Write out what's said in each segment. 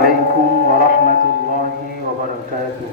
عليكم ورحمة الله وبركاته.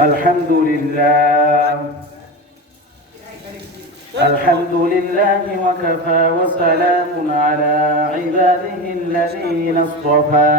الحمد لله وكفى وسلام على عباده الذين اصطفى.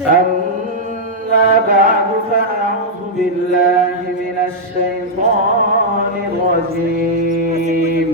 أما بعد فأعوذ بالله من الشيطان الرجيم.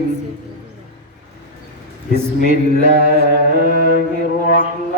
بسم الله الرحمن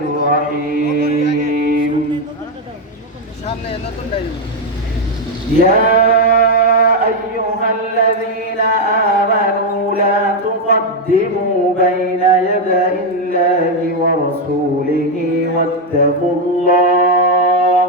الرحيم. يا أيها الذين آمنوا لا تقدموا بين يدي الله ورسوله واتقوا الله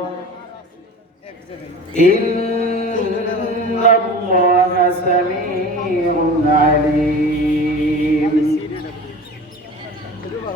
إن الله سميع عليم.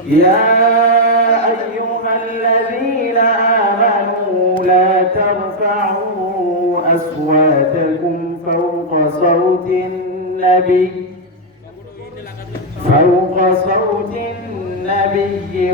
يا أيها الذين آمنوا لا ترفعوا أصواتكم فوق صوت النبي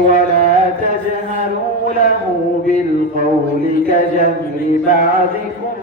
ولا تجهروا له بالقول كجهر بعضكم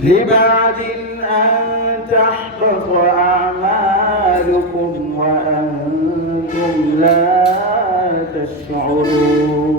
لبعض أن تحبط أعمالكم وأنتم لا تشعرون.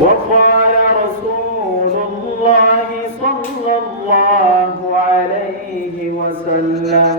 وقال رسول الله صلى الله عليه وسلم: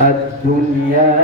الدنيا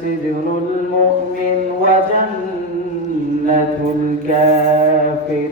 سجن المؤمن وجنة الكافر،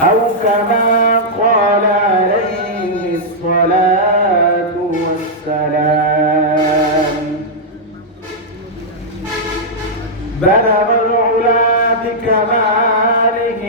أو كما قال عليه الصلاة والسلام. بلغ العلا بكماله،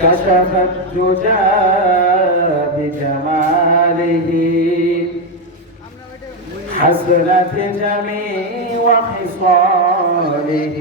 كشف الدجى بجماله، حسنت جميع خصاله،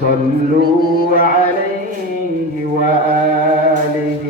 صلوا عليه وآله.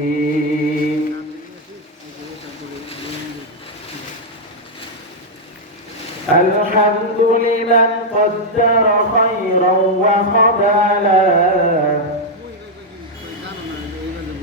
الحمد لمن قدر خيرا وخبالا،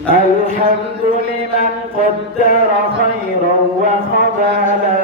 الحمد لمن قدر خيرا وخبالا،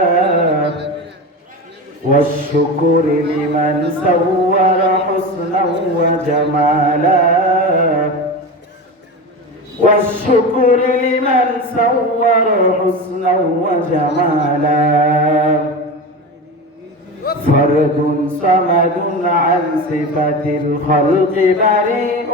والشكر لمن صور حسنا وجمالا، والشكر لمن صور حسنا وجمالا. فرد صمد عن صفة الخلق بريء،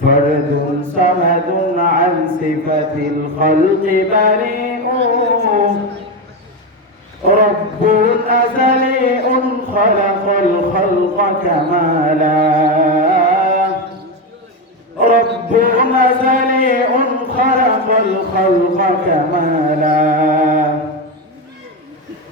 فرد صمد عن صفة الخلق بريء، رب أزلي خلق الخلق كمالا، رب أزلي خلق الخلق كمالا.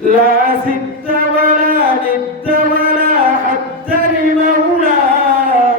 لا ست ولا ند ولا حد لمولاه،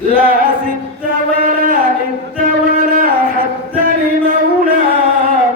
لا ست ولا ند ولا حد لمولاه.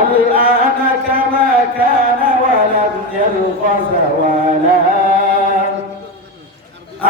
الآن كما كان ولم يلق زوالا،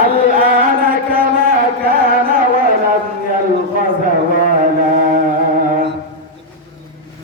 الآن كما كان ولم يلق زوالا.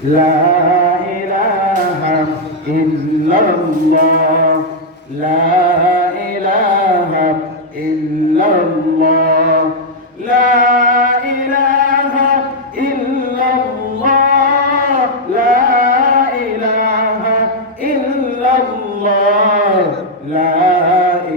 لا إلا الله، لا إله إلا الله، لا إله إلا الله، لا إله إلا الله، لا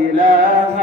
إله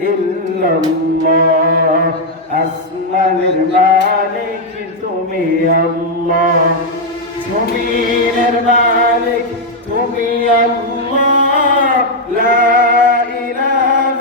إلا الله. أسمى المالك تمي الله، تمي المالك تمي الله. لا إله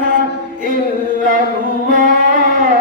إلا الله،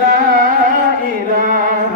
لا إله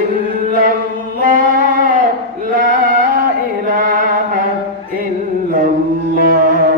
إلا الله، لا إله إلا الله.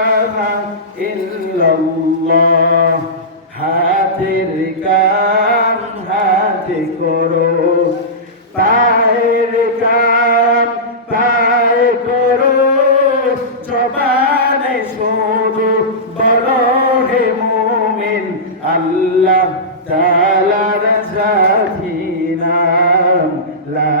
লা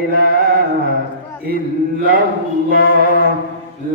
ইলাহা ইল্লাল্লাহ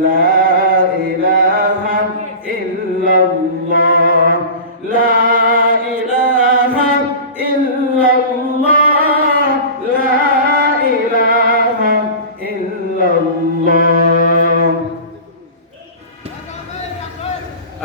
লা ইলাহা ইল্লাল্লাহ লা ইলাহা ইল্লাল্লাহ লা ইলাহা ইল্লাল্লাহ।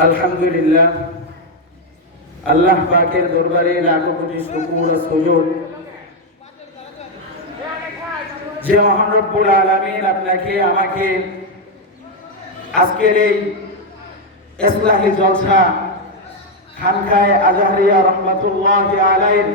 আলহামদুলিল্লাহ, আল্লাহ পাকের দরবারে লাখো কোটি শুকর ও সুজুদ যে মহান রব্বুল আলামিন আপনাকে আমাকে আজকের এই ইসলাহি জলসা খানকায়ে আজহারিয়া রহমাতুল্লাহি আলাইহির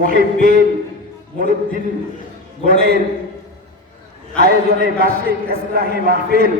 মুহিব্বিন মুরিদ্দিন গণের আয়োজনে বার্ষিক ইসলাহি মাহফিল,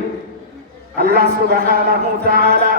আল্লাহ সুবহানাহু ওয়া তাআলা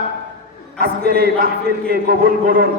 আজকের এই মাহফিলকে কবুল করুন।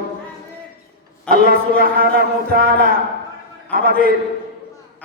আল্লাহ সুবহানাহু ওয়া তাআলা আমাদের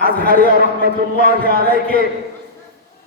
আজহারিয়া রহমাতুল্লাহি আলাইহিকে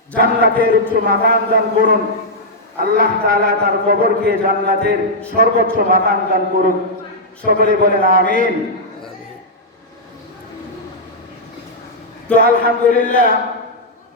জান্নাতের উচ্চ মাকাম দান করুন। আল্লাহ তাআলা তার কবরকে জান্নাতের সর্বোচ্চ মাকাম দান করুন। সকলে বলেন আমিন। তো আলহামদুলিল্লাহ,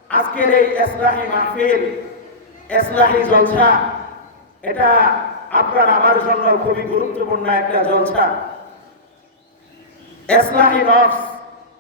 আজকের এই ইসলাহি মাহফিল, ইসলাহি জলসা, এটা আপনার আমার জন্য খুবই গুরুত্বপূর্ণ একটা জলসা। ইসলাহি নফস,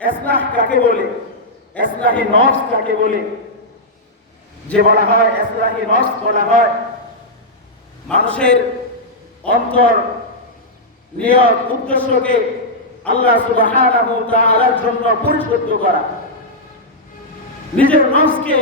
ইসলাহ কাকে বলে, ইসলাহি নফস কাকে বলে? যে বলা হয় ইসলাহি নফস, বলা হয় মানুষের অন্তর, নিয়ত, উদ্দেশ্যকে আল্লাহ সুবহানাহু ওয়া তাআলার জন্য পরিশুদ্ধ করা, নিজের নফসকে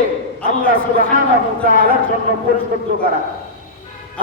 আল্লাহ সুবহানাহু ওয়া তাআলার জন্য পরিশুদ্ধ করা।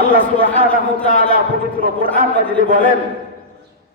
আল্লাহ সুবহানাহু ওয়া তাআলা পবিত্র কোরআন মাজিদে বলেন,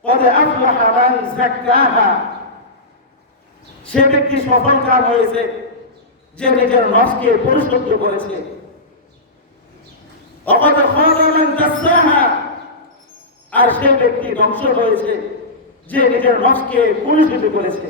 ক্বাদ আফলাহা মান যাক্কাহা, সে ব্যক্তি সফলকাম হয়েছে যে নিজের নফসকে পরিশুদ্ধ করেছে। ওয়া ক্বাদ খাবা মান দাসসাহা, আর সে ব্যক্তি ধ্বংস হয়েছে যে নিজের নফসকে পরিশুদ্ধ করেছে।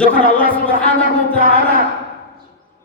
যখন আল্লাহ সুবহানাহু ওয়া তাআলা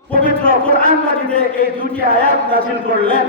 পবিত্র কোরআন মাজিদে এই দুটি আয়াত নাযিল করলেন,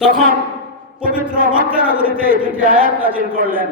তখন পবিত্র মক্কা নগরীতে এই দুটি আয়াত নাযিল করলেন।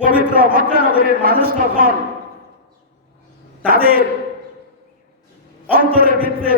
পবিত্র মক্কা নগরীর মানুষ তখন তাদের অন্তরের ভিতরে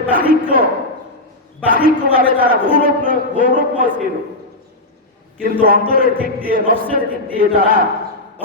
বাহ্যিকভাবে তারা গৌরবময় ছিল, কিন্তু অন্তরের দিক দিয়ে, নফসের দিক দিয়ে তারা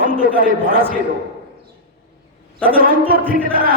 অন্ধকারে ভরা ছিল। তাদের অন্তর থেকে তারা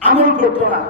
আমল করতো না।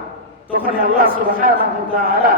তখন আল্লাহ সুবহানাহু ওয়া তাআলা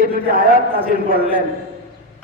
এই দুটি আয়াত নাযিল করলেন।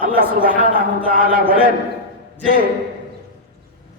আল্লাহ সুবহানাহু ওয়া তাআলা বলেন যে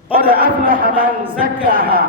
ক্বাদ আফলাহা মান যাক্কাহা,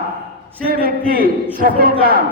সে ব্যক্তি সফলকাম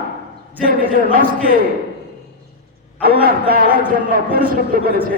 যে নিজের নফসকে আল্লাহ তাআলার জন্য পরিশুদ্ধ করেছে।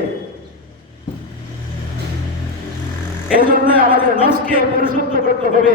এই জন্য আমাদের নফসকে পরিশুদ্ধ করতে হবে।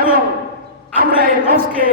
এবং আমরা এই নফসকে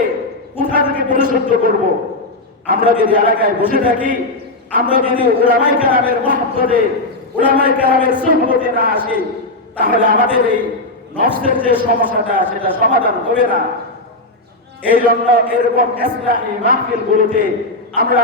কোথা থেকে পরিশুদ্ধ করব? আমরা যদি এলাকায় বসে থাকি, আমরা যদি উলামায়ে কেরামের মহব্বতে, উলামায়ে কেরামের সুহবতে না আসি, তাহলে আমাদের এই নফসের যে সমস্যাটা, সেটা সমাধান হবে না। এই জন্য এরকম ইসলাহি মাহফিলগুলোতে আমরা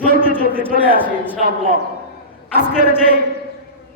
জলদি জলদি চলে আসি ইনশাআল্লাহ। আজকের যে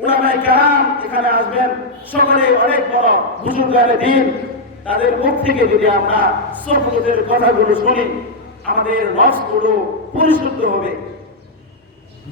উলামায়ে কেরাম এখানে আসবেন, সকলে অনেক বড় বুজুর্গানে দিন, তাদের মুখ থেকে যদি আমরা সুহবতের কথাগুলো শুনি, আমাদের নফসগুলো পরিশুদ্ধ হবে।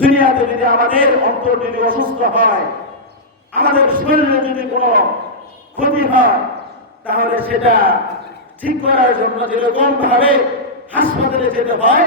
দুনিয়াতে যদি আমাদের অন্তর যদি অসুস্থ হয়, আমাদের শরীরে যদি কোনো ক্ষতি হয়, তাহলে সেটা ঠিক করার জন্য যেরকম ভাবে হাসপাতালে যেতে হয়,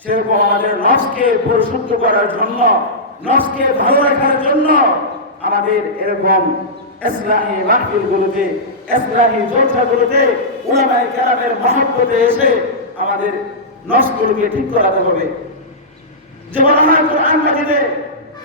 সেরকম আমাদের নফসকে পরিশুদ্ধ করার জন্য, নফসকে ভালো রাখার জন্য আমাদের এরকম ইসলাহি মাহফিলগুলোতে, ইসলাহি জলসাগুলোতে উলামায়ে কেরামের মহব্বতে এসে আমাদের নফসগুলোকে ঠিক করাতে হবে। যে বলা হয় কোরআন মাজিদে,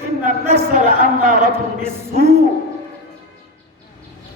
ইন্নান নাফসা লাআম্মারাতুন বিসসু,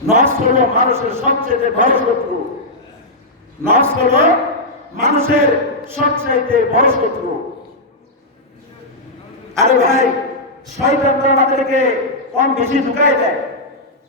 নফস হলো মানুষের সবচেয়ে বড় শত্রু। নফস হলো মানুষের সবচেয়ে বড় শত্রু। আরে ভাই, শয়তান আমাদেরকে কম বেশি ঢুকাই দেয়,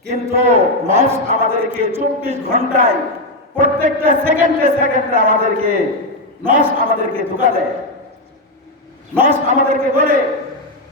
কিন্তু নফস আমাদেরকে 24 ঘন্টায় প্রত্যেকটা সেকেন্ডে সেকেন্ডে নফস আমাদেরকে ধোঁকা দেয়। নফস আমাদেরকে বলে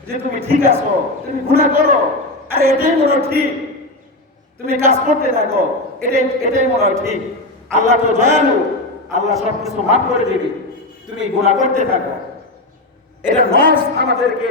যে তুমি ঠিক আছো, তুমি গুনাহ করো, আরে এটাই মনে ঠিক। তুমি কাজ করতে থাকো, এটাই মনে হয় ঠিক। আল্লাহ তো দয়ালু, আল্লাহ সবকিছু মাফ করে দিবে, তুমি গুনাহ করতে থাকো। এটা নফস আমাদেরকে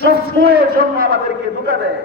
সবসময়ের জন্য আমাদেরকে ধোঁকা দেয়।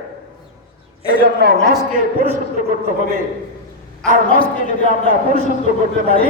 এই জন্য নফসকে পরিশুদ্ধ করতে হবে। আর নফসকে যদি আমরা পরিশুদ্ধ করতে পারি,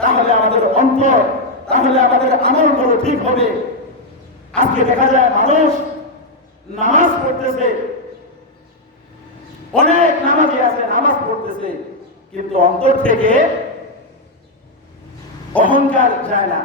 তাহলে আমাদের অন্তর, তাহলে আমাদের আমলগুলো ঠিক হবে। আজকে দেখা যায় মানুষ নামাজ পড়তেছে, অনেক নামাজি আছে, নামাজ পড়তেছে, কিন্তু অন্তর থেকে অহংকার যায় না।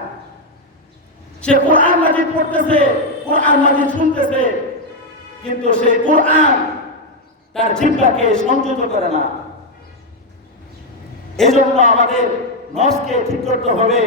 সে কোরআন মাজিদ পড়তেছে, কোরআন মাজিদ শুনতেছে, কিন্তু সেই কোরআন তার জিহ্বাকে সংযত করে না। এই জন্য আমাদের নফসকে ঠিক করতে হবে।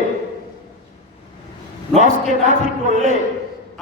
নফসকে না ঠিক করলে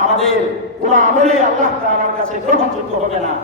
আমাদের পুরো আমলে আল্লাহ তাআলার কাছে গ্রহণযোগ্য হবে না।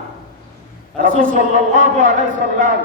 রাসূল সাল্লাল্লাহু আলাইহি সাল্লাম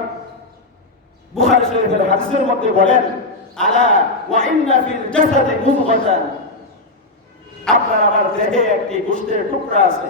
বুখারী শরীফের হাদিসের মধ্যে বলেন, আলা ওয়া ইন্না ফিল জাসাদি মুদগাতান, আপনার আমার দেহে একটি গোশতের টুকরা আছে।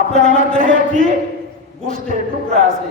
আপনার আমার দেহে একটি গোশতের টুকরা আছে।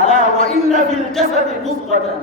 আলা ওয়া ইন্না ফিল জাসাদি মুদগাতান,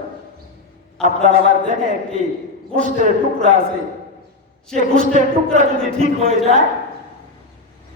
আপনার আমার দেহে একটি গোশতের টুকরা আছে। সে গোশতের টুকরা যদি ঠিক হয়ে যায়,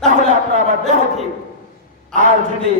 তাহলে আপনার আমার দেহ ঠিক। আর যদি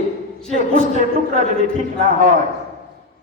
সে গোশতের টুকরা যদি ঠিক না হয়,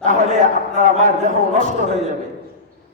তাহলে আপনার আমার দেহ নষ্ট হয়ে যাবে।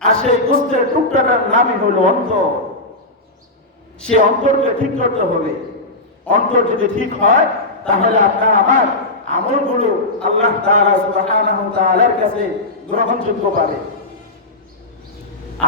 আর সেই গোশতের টুকরাটার নামই হলো অন্তর। সে অন্তরকে ঠিক করতে হবে। অন্তর যদি ঠিক হয়, তাহলে আপনার আমার আমলগুলো আল্লাহ তাআলা সুবহানাহু ওয়া তাআলার কাছে গ্রহণযোগ্য পাবে।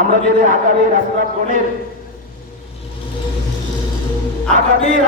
আমরা যদি আকাবের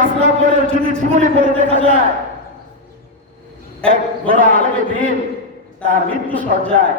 আসলাফগণের যদি জীবনী পড়ে দেখা যায়, এক বড় আলেম দ্বীন তার মৃত্যু সজ্জায়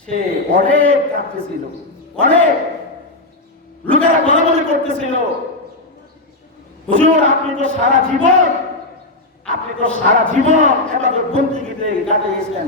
সে অনেক কাঁদতেছিল, অনেক লোকেরা বলাবলি করতেছিল, হুজুর আপনি তো সারা জীবন ইবাদত বন্দেগীতে কাটিয়েছেন,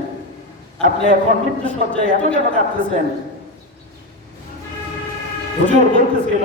আপনি এখন মৃত্যু সজ্জায় এত কেন কাঁদতেছেন? হুজুর বলতেছিল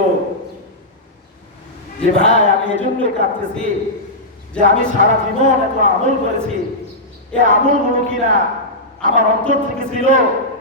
যে ভাই, আমি এজন্যই কাঁদতেছি যে আমি সারা জীবন এত আমল করেছি, এই আমলগুলো কিনা আমার অন্তর থেকে ছিল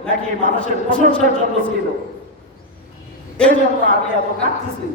নাকি মানুষের প্রশংসার জন্য ছিল, এই জন্য আমি এত কাঁদতেছি।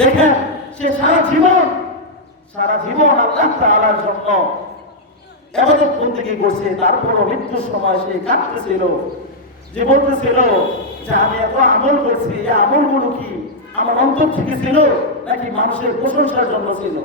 দেখেন, সে সারা জীবন আল্লাহ তাআলার জন্য ইবাদত বন্দেগী করছে, তারপরও মৃত্যুর সময় সে কাঁদতেছিল, যে বলতেছিল যে আমি এত আমল করছি, এই আমলগুলো কি আমার অন্তর থেকে ছিল নাকি মানুষের প্রশংসার জন্য ছিল?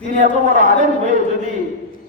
তিনি এত বড় আলেম হয়ে যদি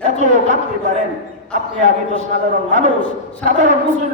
এত কাঁদতে পারেন, আপনি আমি তো সাধারণ মানুষ, সাধারণ মুসলিম,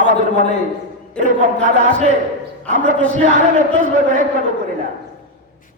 আমাদের মনে এরকম কাদা আসে, আমরা তো সে আলেমের দোষ ভেবে একবারও করি না।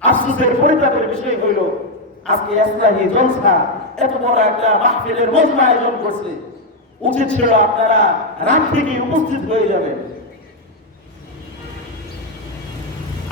আফসোসের পরিতাপের বিষয় হইল, আজকে ইসলামী জলসা এত বড় একটা মাহফিলের মজমা আয়োজন করছে, উচিত ছিল আপনারা রাত থেকে উপস্থিত হয়ে যাবেন।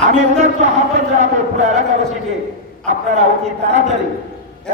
আমি উদারত আহ্বান জানাবো পুরো এলাকাবাসীকে, আপনারা অতি তাড়াতাড়ি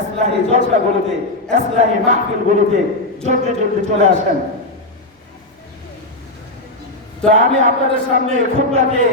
ইসলামী জলসাগুলোতে, ইসলামী মাহফিলগুলোতে জলদি চলে আসেন। তো আমি আপনাদের সামনে খুতবাতে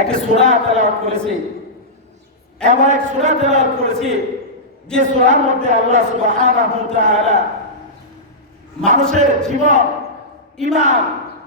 একটি সূরা তেলাওয়াত করেছি, এমন এক সূরা তেলাওয়াত করেছি যে সূরার মধ্যে আল্লাহ সুবহানাহু ওয়া তাআলা মানুষের জীবন, ঈমান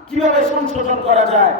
কিভাবে সংশোধন করা যায়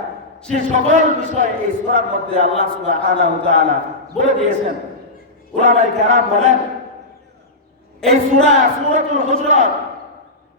সেই সকল বিষয় এই সূরার মধ্যে আল্লাহ সুবহানাহু ওয়া তাআলা বলে দিয়েছেন। উলামায়ে কেরাম বলেন, এই সূরাতুল হুজরাত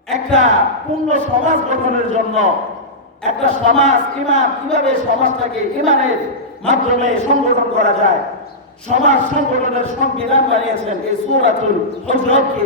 একটা পূর্ণ সমাজ গঠনের জন্য, একটা সমাজ ঈমান কিভাবে সমাজটাকে ঈমানের মাধ্যমে সংগঠন করা যায়, সমাজ সংগঠনের সংবিধান বানিয়েছেন এই সূরাতুল হুজরাতকে।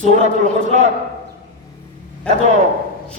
সূরাতুল হুজরাত এত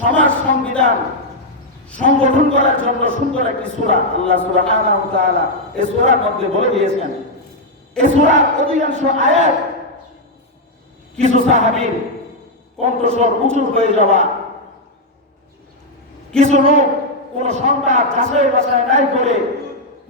সমাজ সংবিধান সংগঠন করার জন্য সুন্দর একটি সূরা আল্লাহ সুবহানাহু ওয়া তাআলা এই সূরার মধ্যে বলে দিয়েছেন। এই সূরার অধিকাংশ আয়াত কিছু সাহাবীর কণ্ঠস্বর উঁচু হয়ে যাওয়া, কিছু লোক কোন সংবাদ যাচাই বাছাই নাই করে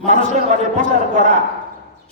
মানুষের মাঝে প্রচার করা,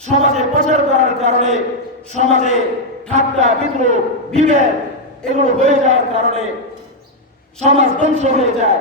সমাজে প্রচার করার কারণে সমাজে ঠাট্টা বিদ্রোহ বিভেদ এগুলো হয়ে যাওয়ার কারণে সমাজ ধ্বংস হয়ে যায়।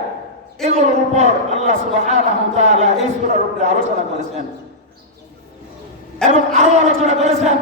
এগুলোর উপর আল্লাহ সুবহানাহু ওয়া তাআলা এই সূরার উপরে আলোচনা করেছেন। এবং আরো আলোচনা করেছেন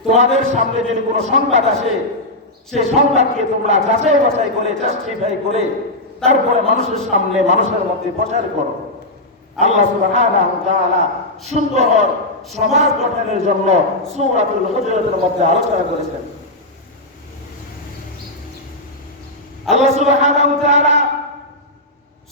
তোমাদের সামনে যদি কোনো সংবাদ আসে সেই সংবাদকে তোমরা যাচাই বাছাই করে জাস্টিফাই করে তারপরে মানুষের সামনে মানুষের মধ্যে প্রচার করো। আল্লাহ সুবহানাহু ওয়া তাআলা সুন্দর সমাজ গঠনের জন্য সূরাতুল হুজুরাতের মধ্যে আলোচনা করেছেন। আল্লাহ সুবহানাহু ওয়া তাআলা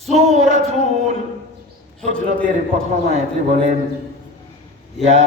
সূরাতুল হুজুরাতের প্রথম আয়াতে বলেন, ইয়া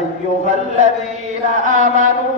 আইয়ুহাল্লাযীনা আমানু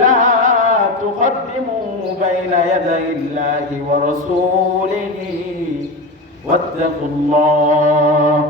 লা তুকদ্দিমু বাইনা ইয়াদাইল্লাহি ওয়া রাসূলিহি ওয়াত্তাকুল্লাহ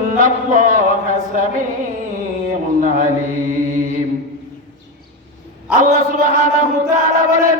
ইন্নাল্লাহা সামিউন আলীম। আল্লাহ সুবহানাহু ওয়া তাআলা বলেন,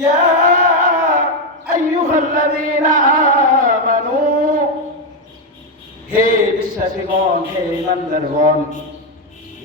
ইয়া আইয়ুহাল্লাযীনা আমানু, হে বিশ্বাসীগণ, হে ঈমানদারগণ,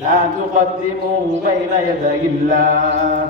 লা তুকদ্দিমু বাইনা ইয়াদাইল্লাহ,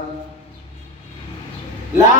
লা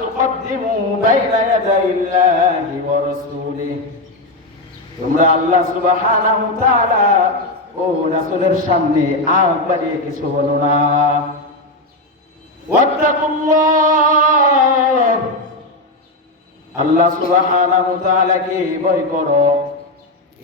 তুকদ্দিমু বাইনা ইয়াদাইল্লাহি ওয়া রাসূলিহি, তোমরা আল্লাহ সুবহানাহু ওয়া তাআলা ও রাসূলের সামনে আগ বাড়িয়ে কিছু বলো না। ওয়াত্তাকুল্লাহ, আল্লাহ সুবহানাহু ওয়া তাআলাকে ভয় করো।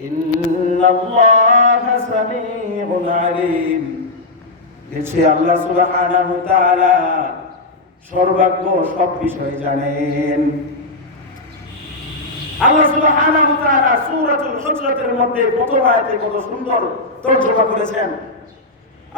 ইন্নাল্লাহা সামিউন আলীম, নিশ্চয়ই আল্লাহ সুবহানাহু ওয়া তাআলা সর্বজ্ঞ, সব বিষয় জানেন। আল্লাহ সুবহানাহু ওয়া তাআলা সূরাতুল হুজরাতের মধ্যে প্রথম আয়াতে কত সুন্দর তরজমা করেছেন।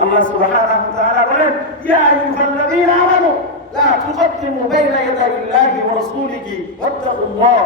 আল্লাহ সুবহানাহু ওয়া তাআলা বলেন, ইয়া আইয়ুহাল্লাযীনা আমানু লা তুকদ্দিমু বাইনা ইয়াদাইল্লাহি ওয়া রাসূলিহি ওয়াত্তাকুল্লাহ,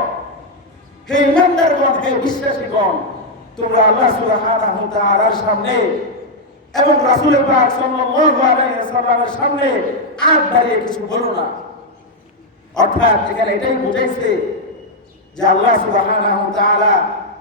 হে ঈমানদারগণ, হে বিশ্বাসীগণ, তোমরা আল্লাহ সুবহানাহু ওয়া তাআলার সামনে এবং রাসূল পাক সাল্লাল্লাহু আলাইহি ওয়াসাল্লামের সামনে আগ বাড়িয়ে কিছু বলো না। অর্থাৎ এখানে এটাই বুঝাইছে যে আল্লাহ সুবহানাহু ওয়া তাআলা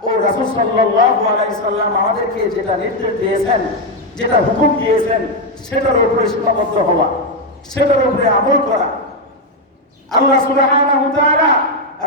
ও রাসূল সাল্লাল্লাহু আলাইহি ওয়াসাল্লাম আমাদেরকে যেটা নির্দেশ দিয়েছেন, যেটা হুকুম দিয়েছেন, সেটার উপরে সীমাবদ্ধ হওয়া, সেটার উপরে আমল করা। আল্লাহ সুবহানাহু ওয়া তাআলা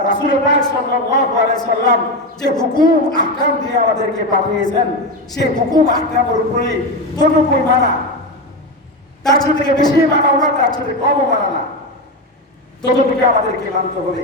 রাসূল পাক সাল্লাল্লাহু আলাইহি ওয়াসাল্লাম যে হুকুম আহকাম দিয়ে আমাদেরকে পাঠিয়েছেন, সেই হুকুম আহকামের উপরে যতটুকু মানা, তার থেকে বেশি মানা না, তার থেকে কমও মানা না, ততটুকু আমাদেরকে মানতে হবে।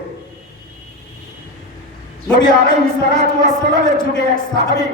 নবী আলাইহিস সালাতু ওয়াস সালামের যুগে এক সাহাবী,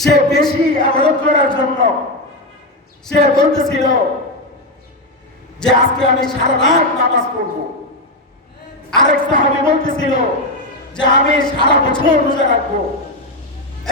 সে বেশি ইবাদত করার জন্য সে বলতেছিল যে আজকে আমি সারা রাত নামাজ পড়বো। আরেক সাহাবী বলতেছিল যে আমি সারা বছর রোজা রাখবো।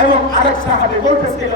এবং আরেক সাহাবী বলতেছিল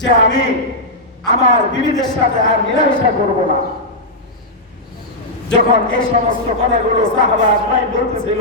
যে আমি আমার বিবিদের সাথে আর মিলামেশা করবো না। যখন এই সমস্ত কথাগুলো সাহাবা আজমাইন বলতেছিল,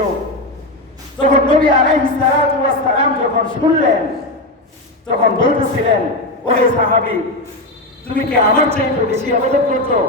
তখন নবী আলাইহিস সালাতু ওয়াস সালাম যখন শুনলেন, তখন বলতেছিলেন, ওহে সাহাবী, তুমি কি আমার চাইতে বেশি ইবাদত করছো?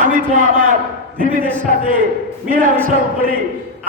আমি তো আমার বিবিদের সাথে মিলামেশাও করি,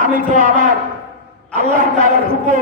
আমি তো আমার আল্লাহ তাআলার হুকুম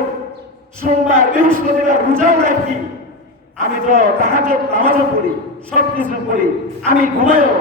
সোমবার বৃহস্পতিবার রোজাও রাখি, আমি তো তাহাজ্জুদ নামাজও পড়ি, সব কিছু করি, আমি ঘুমাইও,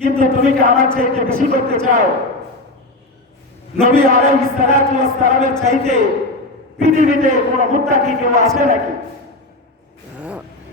কিন্তু তুমি কি আমার চাইতে বেশি করতে চাও? নবী আলাইহিস সালাতু ওয়াস সালামের চাইতে পৃথিবীতে কোন মুত্তাকি কেউ আছে নাকি?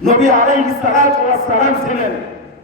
নবী আলাইহিস সালাতু ওয়াস সালাম ছিলেন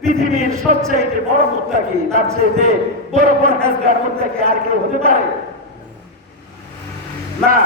পৃথিবীর সবচাইতে বড় মুত্তাকি, তার চাইতে বড় পরহেজগার মুত্তাকি আর কেউ হতে পারে না,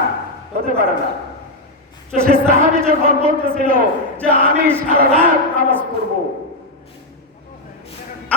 হতে পারে না। তো সে সাহাবী যখন বলতেছিল যে আমি সারা রাত নামাজ পড়বো,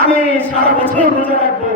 আমি সারা বছর রোজা রাখবো,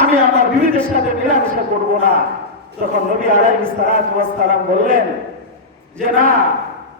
আমি আমার বিবিদের সাথে মেলামেশা করবো না, তখন নবী আলাইহিস সালাতু ওয়াস সালাম বললেন যে না,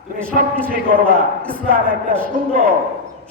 তুমি সবকিছুই করবা। ইসলাম একটা সুন্দর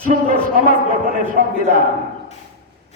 সুন্দর সমাজ গঠনের সংবিধান,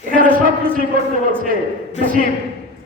এখানে সবকিছুই করতে বলছে, বেশি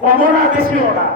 কমও না বেশিও না।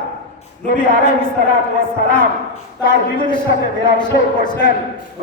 নবী আলাইহিস সালাতু ওয়াস সালাম তার বিবিদের সাথে মেলামেশাও করছেন,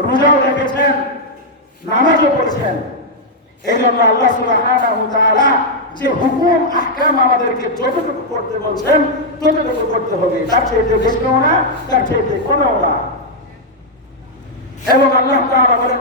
রোজাও রেখেছেন, নামাজও পড়ছেন। এই জন্য আল্লাহ সুবহানাহু ওয়া তাআলা যে হুকুম আহকাম আমাদেরকে যতটুকু করতে বলছেন ততটুকু করতে হবে, তার চাইতে বেশিও না, তার চাইতে কমও না। এবং আল্লাহ তাআলা বলেন,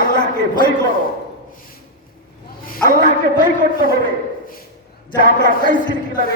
আল্লাহকে ভয় করো, আল্লাহকে ভয় করতে হবে। যে আমরা তাইসির কিতাবে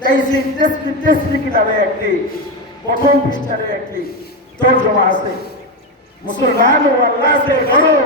তাইসির কিতাবে একটি প্রথম পৃষ্ঠারে একটি তর্জমা আছে, মুসলমান ও আল্লাহ से डरो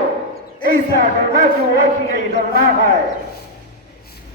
ऐसा डरना जो वाकई डरना है।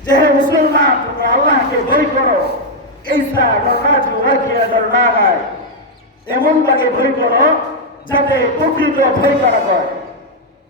যে মুসলমান তোমরা আল্লাহকে ভয় করো, ऐसा डरना जो वाकई डरना है, এমন ভাবে ভয় করো যাতে প্রকৃত ভয় করা হয়।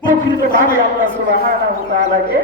প্রকৃতভাবে আল্লাহ সুবহানাহু ওয়া তাআলাকে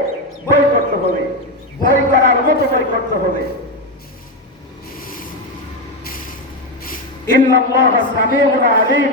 ভয় করতে হবে, ভয় করার মতো ভয় করতে হবে। ইন্নাল্লাহা সামিউন আলিম,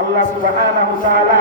আল্লাহ সুবহানাহু ওয়া তাআলা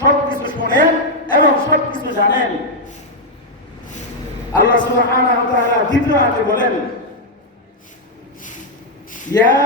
সবকিছু শুনেন এবং সবকিছু জানেন। আল্লাহ সুবহানাহু ওয়া তাআলা দ্বিতীয় আয়াতে বলেন, ইয়া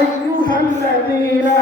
আইয়ুহাল্লাযীনা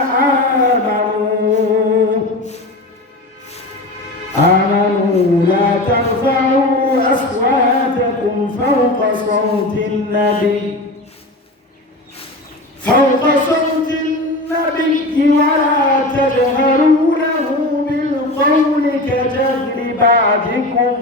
আমানু লা তারফাউ আসওয়াতাকুম ফাওকা সাওতিন নবী فوق صوت النبي ولا تجهروا له بالقول كجهر بعضكم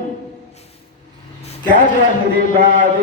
لبعض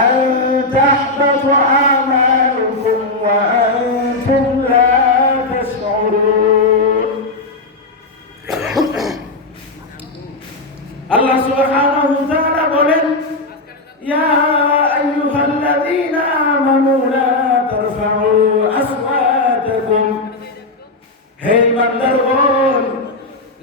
أن تحبط أعمالكم وأنتم لا تشعرون। আল্লাহ সুবহানাহু ওয়া তাআলা বলেন, ইয়া আইয়ুহাল্লাযীনা আমানু লা তারফাউ আসওয়াতাকুম, হে ইমানদারগণ,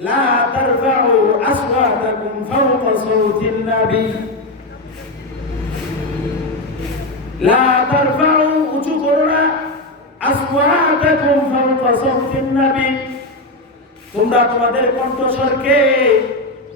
লা তারফাউ আসওয়াতাকুম ফাওকা সাওতিন নবী, লা তারফাউ উঁচু করো না, আসওয়াতাকুম ফাওকা সাওতিন নবী, তোমরা তোমাদের কণ্ঠস্বরকে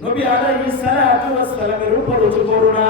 নবী আলাইহিস সালাতু ওয়াস সালামের উপর উঁচু করো না।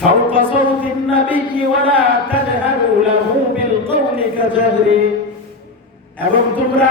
ফাওকা সাওতিন নবী ওয়ালা তাজহারু লাহু বিল কওলি কাজাহরি, এবং তোমরা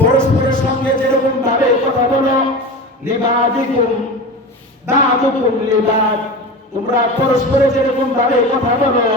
পরস্পরের সঙ্গে যেরকম ভাবে কথা বলো, বা'দুকুম লিবাদ, তোমরা পরস্পরে যেরকম ভাবে কথা বলো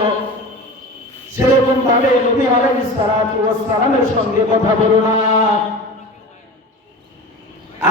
সেরকম ভাবে নবী আলাইহিস সালাতু ওয়াস সালামের সঙ্গে কথা বলো না।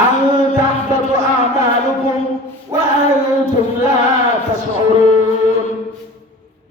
আন তাহবাতু আমালুকুম ওয়া আনতুম লা তাশউরুন,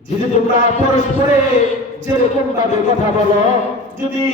যদি তোমরা পরস্পরে যেরকম ভাবে কথা বলো, যদি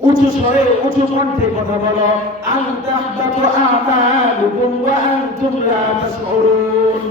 উঁচু স্বরে উঁচু কণ্ঠে কথা বলো, আন তাহবাতু আমালুকুম ওয়া আনতুম লা তাশউরুন,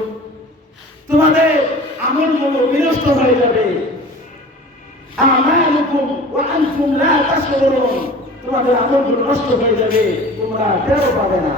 তোমাদের আমলগুলো বিনষ্ট হয়ে যাবে। আমালুকুম ওয়া আনতুম লা তাশউরুন, তোমাদের আমলগুলো নষ্ট হয়ে যাবে, তোমরা টেরও পাবে না।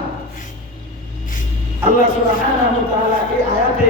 আল্লাহ সুবহানাহু ওয়া তাআলা এই আয়াতে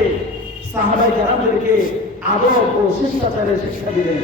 সাহাবায়ে কেরামদেরকে আদব ও শিষ্টাচারের শিক্ষা দিলেন।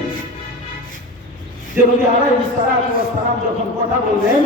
যে নবী আলাইহিস সালাতু ওয়াস সালাম যখন কথা বললেন,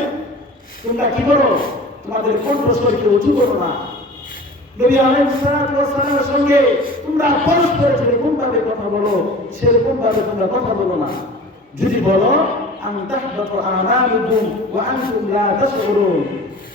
তোমরা কি করো, তোমাদের কণ্ঠস্বরকে উঁচু করো না। নবী আলাইহিস সালাতু ওয়াস সালামের সঙ্গে তোমরা পরস্পর যেরকম ভাবে কথা বলো সেরকম ভাবে তোমরা কথা বলো না। যদি বলো আন তাহবাতু আমালুকুম ওয়া আনতুম লা তাশউরুন,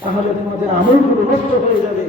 তাহলে তোমাদের আমলগুলো নষ্ট হয়ে যাবে,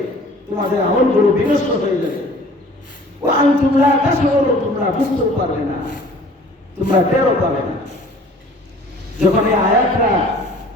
তোমাদের আমলগুলো বিনষ্ট হয়ে যাবে। ওয়া আনতুম লা তাশউরুন, তোমরা বুঝতে পারবে না, তোমরা টেরও পাবে না। যখন এই আয়াতটা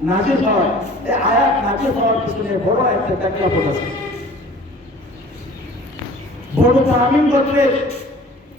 নাযিল হয়, এই আয়াত নাযিল হওয়ার পিছনে বড় একটা প্রেক্ষাপট আছে। বড় তামিম গোত্রের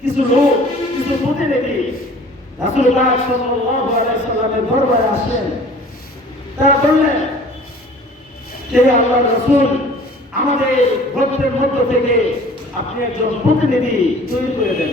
কিছু লোক, কিছু প্রতিনিধি রাসূল পাক সাল্লাল্লাহু আলাইহি সাল্লামের দরবারে আসেন। তারা বললেন, হে আল্লাহর রাসূল, আমাদের গোত্রের মধ্য থেকে আপনি একজন প্রতিনিধি তৈরি করে দেন,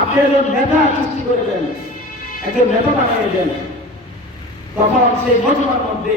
আপনি একজন নেতা সৃষ্টি করে দেন, একজন নেতা বানিয়ে দেন। তখন সেই মজমার মধ্যে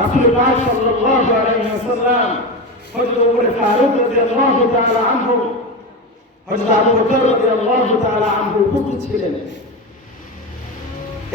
রাসূল পাক সাল্লাল্লাহু আলাইহি ওয়াসাল্লাম, হযরত ওমর ফারুক রাদিয়াল্লাহু তাআলা আনহু, হযরত আবু বকর রাদিয়াল্লাহু তাআলা আনহু উপস্থিত ছিলেন।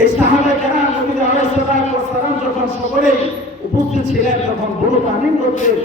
এই সাহাবায়ে কেরাম নবী আলাইহিস সালাতু ওয়াস সালাম যখন সকলেই উপস্থিত ছিলেন, তখন বড় তামিম গোত্রের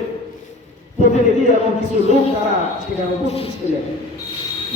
প্রতিনিধি এবং কিছু লোক তারা সেখানে উপস্থিত ছিলেন।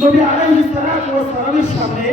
নবী আলাইহিস সালাতু ওয়াস সালামের সামনে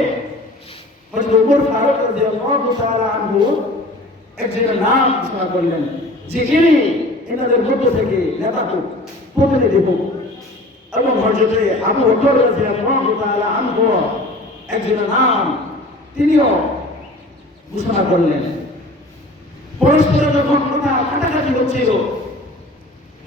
হযরত ওমর ফারুক রাদিয়াল্লাহু তাআলা আনহু একজনের নাম ঘোষণা করলেন যে ইনি এনাদের মধ্য থেকে নেতা হোক, প্রতিনিধি হোক। এবং হযরত আবু বকর রাদিয়াল্লাহু তাআলা আনহু একজনের নাম তিনিও ঘোষণা করলেন। পরস্পরে যখন কথা কাটাকাটি হচ্ছিল,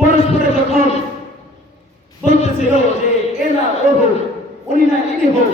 পরস্পরে যখন বলতেছিল যে এ না ও হোক, উনি না ইনি হোক,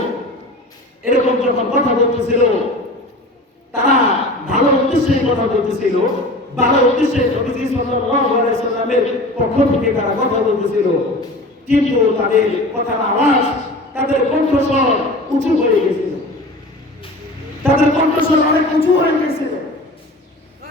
এরকম যখন কথা বলতেছিল, তারা ভালো উদ্দেশ্যে কথা বলতেছিল, ভালো উদ্দেশ্যে নবীজি সাল্লাল্লাহু আলাইহি সাল্লামের পক্ষ থেকে তারা কথা বলতেছিল, কিন্তু তাদের কথার আওয়াজ, তাদের কণ্ঠস্বর উঁচু হয়ে গেছিল, তাদের কণ্ঠস্বর অনেক উঁচু হয়ে গেছিল।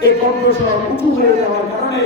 এই কণ্ঠস্বর উঁচু হয়ে যাওয়ার কারণে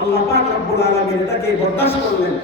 আল্লাহ পাক রব্বুল আলামিন এটাকে বরদাস্ত করলেন।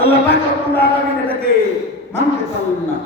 আল্লাহ পাক রব্বুল আলামিন এটাকে মানতে পারলেন না।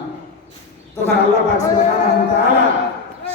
তখন আল্লাহ পাক সুবহানাহু ওয়া তাআলা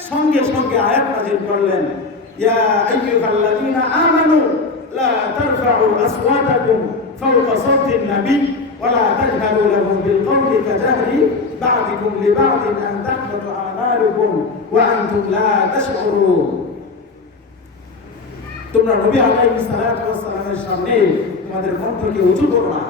সঙ্গে সঙ্গে আয়াত নাযিল করলেন, ইয়া আইয়ুহাল্লাযীনা আমানু লা তারফাউ আসওয়াতাকুম ফাওকা সাওতিন নবী ওয়া লা তাজহারু লাহু বিল কওলি কাজাহরি বা'দিকুম লিবা'দিন আন তাহবাতু আমালুকুম ওয়া আনতুম লা তাশউরুন। তোমরা নবী আলাইহিস সালাতু ওয়াস সালামের সামনে তোমাদের কণ্ঠকে উঁচু করো না।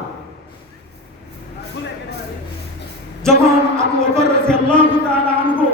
যখন আবু বকর রাদিয়াল্লাহু তাআলা আনহু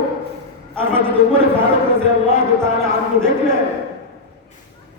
আর হযরত ওমর ফারুক রাদিয়াল্লাহু তাআলা আনহু দেখলেন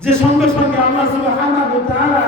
যে সঙ্গে সঙ্গে আল্লাহ সুবহানাহু ওয়া তাআলা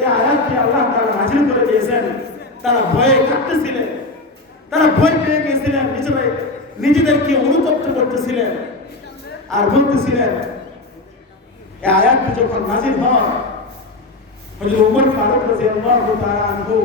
এই আয়াতটি আল্লাহ তাআলা নাযিল করে দিয়েছেন, তারা ভয়ে কাঁপতেছিলেন, তারা ভয় পেয়ে গিয়েছিলেন, নিজেদেরকে অনুতপ্ত করতেছিলেন আর বলতেছিলেন। এই আয়াতটি যখন নাযিল হয়, হযরত ওমর ফারুক রাদিয়াল্লাহু তাআলা আনহু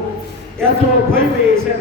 এত ভয় পেয়েছেন,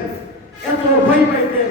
এত ভয় পাইতেন।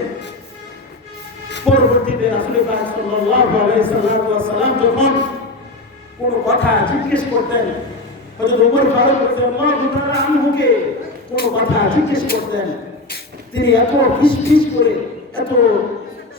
পরবর্তীতে রাসূল পাক সাল্লাল্লাহু আলাইহি সাল্লাম যখন কোনো কথা জিজ্ঞেস করতেন, হযরত ওমর ফারুক রাদিয়াল্লাহু তাআলা আনহুকে কোনো কথা জিজ্ঞেস করতেন, তিনি এত ফিসফিস করে, এত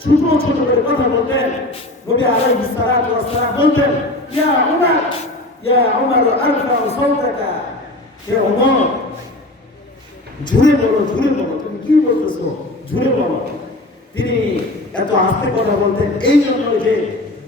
ছোট ছোট করে কথা বলতেন। নবী আলাইহিস সালাতু ওয়াস সালাম বলতেন, ইয়া উমর আরফা সাওতাকা, হে ওমর জোরে বলো, জোরে বলো, তুমি কি বলতেছো, জোরে বলো। তিনি এত আস্তে কথা বলতেন এই জন্য যে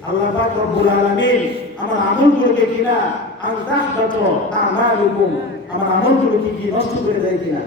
আল্লাহ পাক রব্বুল আলামিন আমার আমলগুলোকে কিনা আনতাহবাত আমালুকুম, আমার আমলগুলোকে কি নষ্ট করে দেয় কিনা।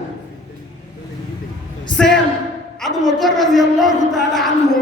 সেম আবু বকর রাদিয়াল্লাহু তাআলা আনহু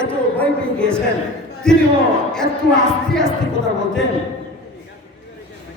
এত ভয় পেয়ে গেছেন, তিনিও এত আস্তে আস্তে কথা বলতেন,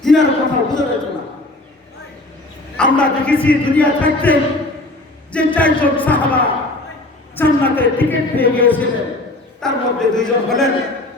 তিনার কথা বোঝা যেত না। আমরা দেখেছি দুনিয়া থাকতে যে 4 জন সাহাবা জান্নাতের টিকিট পেয়ে গিয়েছিলেন, তার মধ্যে 2 জন হলেন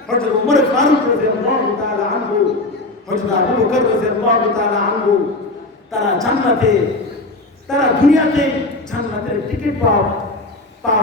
হযরত ওমর ফারুক রাদিয়াল্লাহু তাআলা আনহু, হযরত আবু বকর রাদিয়াল্লাহু তাআলা আনহু। তারা জান্নাতে, তারা দুনিয়াতে জান্নাতের টিকিট পাওয়া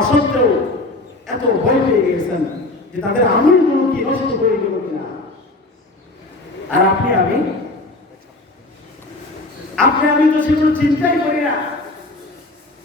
সত্ত্বেও এত ভয় পেয়ে গিয়েছেন যে তাদের আমলগুলো কি নষ্ট হয়ে গেল কিনা। আর আপনি আমি তো সেগুলো চিন্তাই করি না,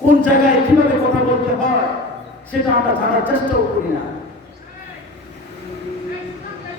কোন জায়গায় কিভাবে কথা বলতে হয় সেটা আমরা জানার চেষ্টাও করি না।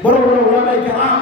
বড় বড় ওলামায়ে কেরাম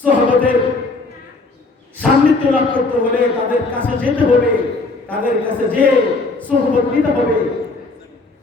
সাহাবাদের সান্নিধ্য লাভ করতে হলে তাদের কাছে যেতে হবে, তাদের কাছে যে সোহবত নিতে হবে,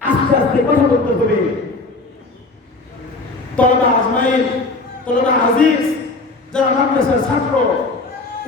আস্তে আস্তে কথা বলতে হবে। তলবা আজমাইন, তলবা আজিজ, যারা মাদ্রাসার ছাত্র,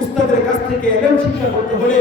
উস্তাদের কাছ থেকে এলেম শিক্ষা করতে হলে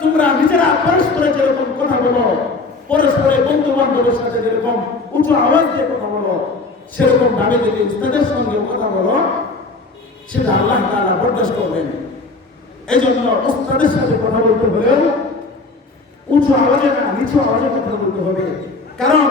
তোমরা নিজেরা পরস্পরে যেরকম কথা বলো, পরস্পরে বন্ধু বান্ধবের সাথে যেরকম উঁচু আওয়াজ দিয়ে কথা বলো, সেরকম ভাবে যদি উস্তাদের সঙ্গে কথা বলো, সেটা আল্লাহ তাআলা বরদাস্ত করবেন। এই জন্য উস্তাদের সাথে কথা বলতে হলেও উঁচু আওয়াজে না, নিচু আওয়াজে কথা বলতে হবে। কারণ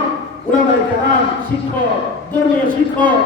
উলামায়ে কেরাম, শিক্ষক, ধর্মীয় শিক্ষক,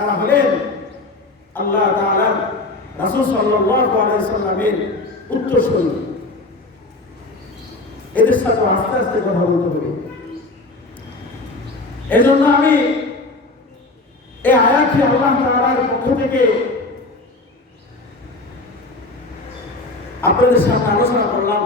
এরা হলেন আল্লাহ তাআলা রাসূল সাল্লাল্লাহু আলাইহি সাল্লামের উত্তরসূরি। এদের সাথে আস্তে আস্তে কথা বলতে হবে। এজন্য আমি এই আয়াতটি আল্লাহ তাআলার পক্ষ থেকে আপনাদের সাথে আলোচনা করলাম।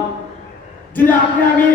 যদি আমি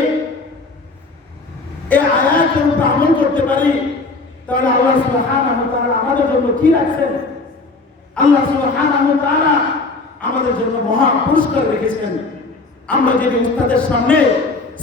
এই আয়াতের উপর আমল করতে পারি, তাহলে আল্লাহ সুবহানাহু ওয়া তাআলা আমাদের জন্য কি রাখছেন? আল্লাহ সুবহানাহু ওয়া তাআলা আমাদের জন্য মহা পুরস্কার রেখেছেন। আমরা যদি উস্তাদের সামনে,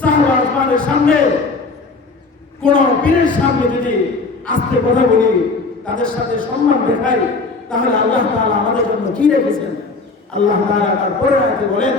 সাহাবা আজমানের সামনে, কোন পীরের সামনে যদি আস্তে কথা বলি, তাদের সাথে সম্মান দেখাই, তাহলে আল্লাহ তাআলা আমাদের জন্য কি রেখেছেন? আল্লাহ তাআলা তারপরে আয়াতে বলেন,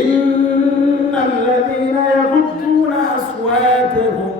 ইন্নাল্লাযীনা ইয়াগুদ্দুনা আসওয়াতাহুম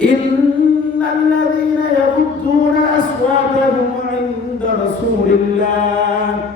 إن الذين يغضون أصواتهم عند رسول الله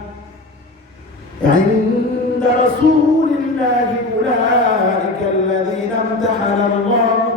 أولئك الذين امتحن الله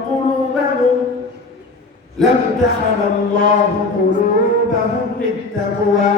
قلوبهم للتقوى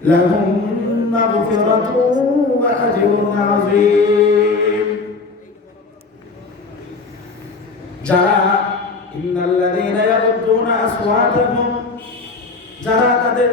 لهم مغفرة وأجر عظيم যারা ইন্নাল্লাযীনা ইয়াগুদ্দুনা আসওয়াতাহুম যারা তাদের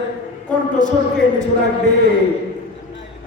কণ্ঠস্বরকে নিচু রাখবে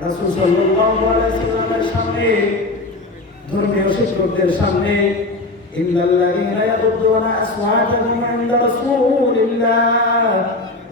রাসূল সাল্লাল্লাহু আলাইহি ওয়াসাল্লামের সামনে ধর্মীয় শিক্ষকদের সামনে ইন্নাল্লাযীনা ইয়াগুদ্দুনা আসওয়াতাহুম ইনদা রাসূলিল্লাহ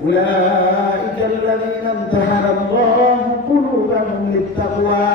উলাইকা আল্লাযীনা ইমতাহানা আল্লাহু কুলুবাহুম লিত্তাকওয়া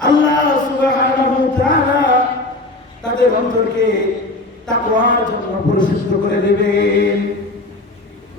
আল্লাহ সুবহানাহু ওয়া তাআলা তাদের অন্তরকে তাকওয়ার জন্য পরিশুদ্ধ করে দিবেন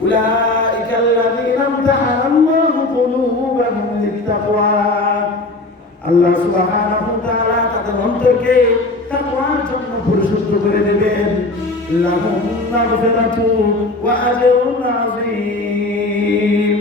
উলাইকা আল্লাযীনা ইমতাহানা আল্লাহু কুলুবাহুম লিত্তাকওয়া আল্লাহ সুবহানাহু ওয়া তাআলা তাদের অন্তরকে তাকওয়ার জন্য পরিশুদ্ধ করে দিবেন লাহুম মাগফিরাতু ওয়া আজরুন আযীম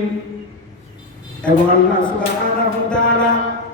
এবং আল্লাহ সুবহানাহু ওয়া তাআলা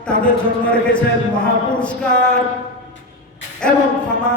তাদের জন্য রেখেছেন মহা পুরস্কার এবং ক্ষমা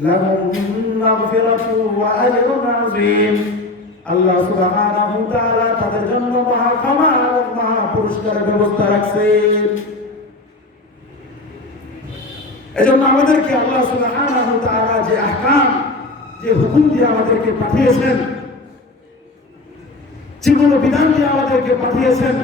লাহুম মাগফিরাতু ওয়া আজরুন আযীম আল্লাহ সুবহানাহু ওয়া তাআলা তাদের জন্য মহা ক্ষমা এবং মহা পুরস্কারের ব্যবস্থা রাখছেন এজন্য আমাদেরকে আল্লাহ সুবহানাহু ওয়া তাআলা যে আহকাম যে হুকুম দিয়ে আমাদেরকে পাঠিয়েছেন যেগুলো বিধান দিয়ে আমাদেরকে পাঠিয়েছেন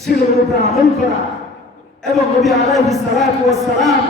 সেগুলোর উপর আমল করা এবং নবী আলাইহিস সালাতু ওয়াস সালাম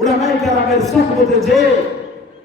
উলামায়ে কেরামের সুহবতে যে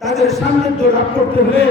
তাদের সান্নিধ্য লাভ করতে হলে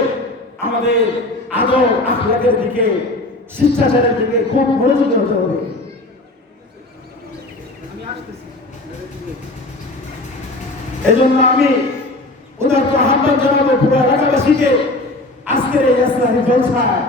আমাদের আদব আখলাকের দিকে শিষ্টাচারের দিকে খুব মনোযোগী হতে হবে এজন্য আমি উদাত্ত আহ্বান জানাবো পুরো এলাকাবাসীকে আজকের এই ইসলামী জলসায়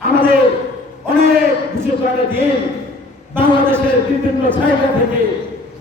আমাদের অনেক বুঝে দিন বাংলাদেশের বিভিন্ন জায়গা থেকে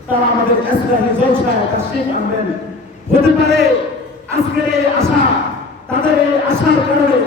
তারা আমাদের ইসলামী জলসায় তাশরীফ আনবেন হতে পারে আজকের এই আশা তাদের এই আশার কারণে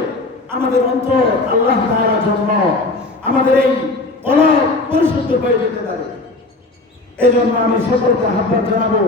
আমাদের অন্তর আল্লাহ তাআলার জন্য আমাদের এই কলব পরিশুদ্ধ হয়ে যেতে পারে এজন্য আমি সকলকে আহ্বান জানাবো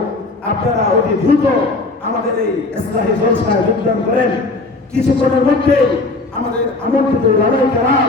আপনারা অতি দ্রুত আমাদের এই ইসলামী জলসায় যোগদান করেন কিছুক্ষণের মধ্যে আমাদের আমন্ত্রিত উলামায়ে কেরাম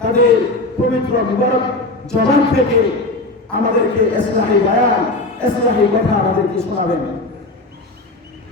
তাদের পবিত্র মুবারক জবান থেকে আমাদেরকে ইসলামী বয়ান ইসলামী কথা আমাদেরকে শোনাবেন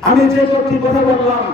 আমি যে কয়েকটি কথা বললাম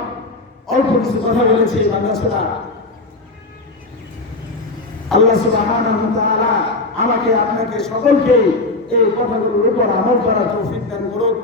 অল্প কিছু কথা বলেছি বাংলাদেশে আল্লাহ সুবহানাহু ওয়া তাআলা আমাকে আপনাকে সকলকে এই কথাগুলোর উপর আমল করার তৌফিক দান করুন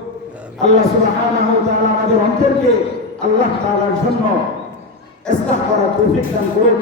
আল্লাহ সুবহানাহু ওয়া তাআলা আমাদের অন্তরকে আল্লাহ তাআলার জন্য ইসলাহ করার তৌফিক দান করুন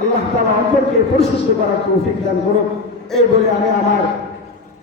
আল্লাহ তাআলা অন্তরকে পরিশুদ্ধ করার তৌফিক দান করুন এই বলে আমি আমার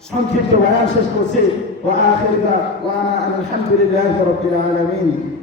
সংক্ষিপ্ত বয়ান শেষ করছি ওয়া আখিরু দাওয়ানা আলহামদুলিল্লাহি রাব্বিল আলামিন